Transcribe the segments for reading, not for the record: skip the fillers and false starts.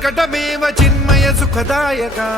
विकटमेव चिन्मय सुखदायका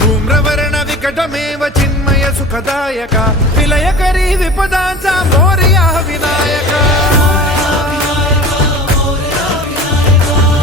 धूम्रवर्ण विकटमेव चिन्मय सुखदायका विलयकरी विपदांचा मोरया विनायका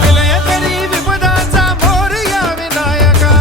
विलयकरी विपदांचा मोरया विनायका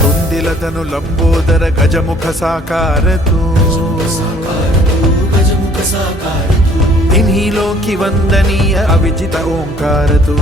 तुंदिलतनु लंबोदर गजमुख साकार तू इन्हीं लोकी वंदनीय अविजित ओंकार तू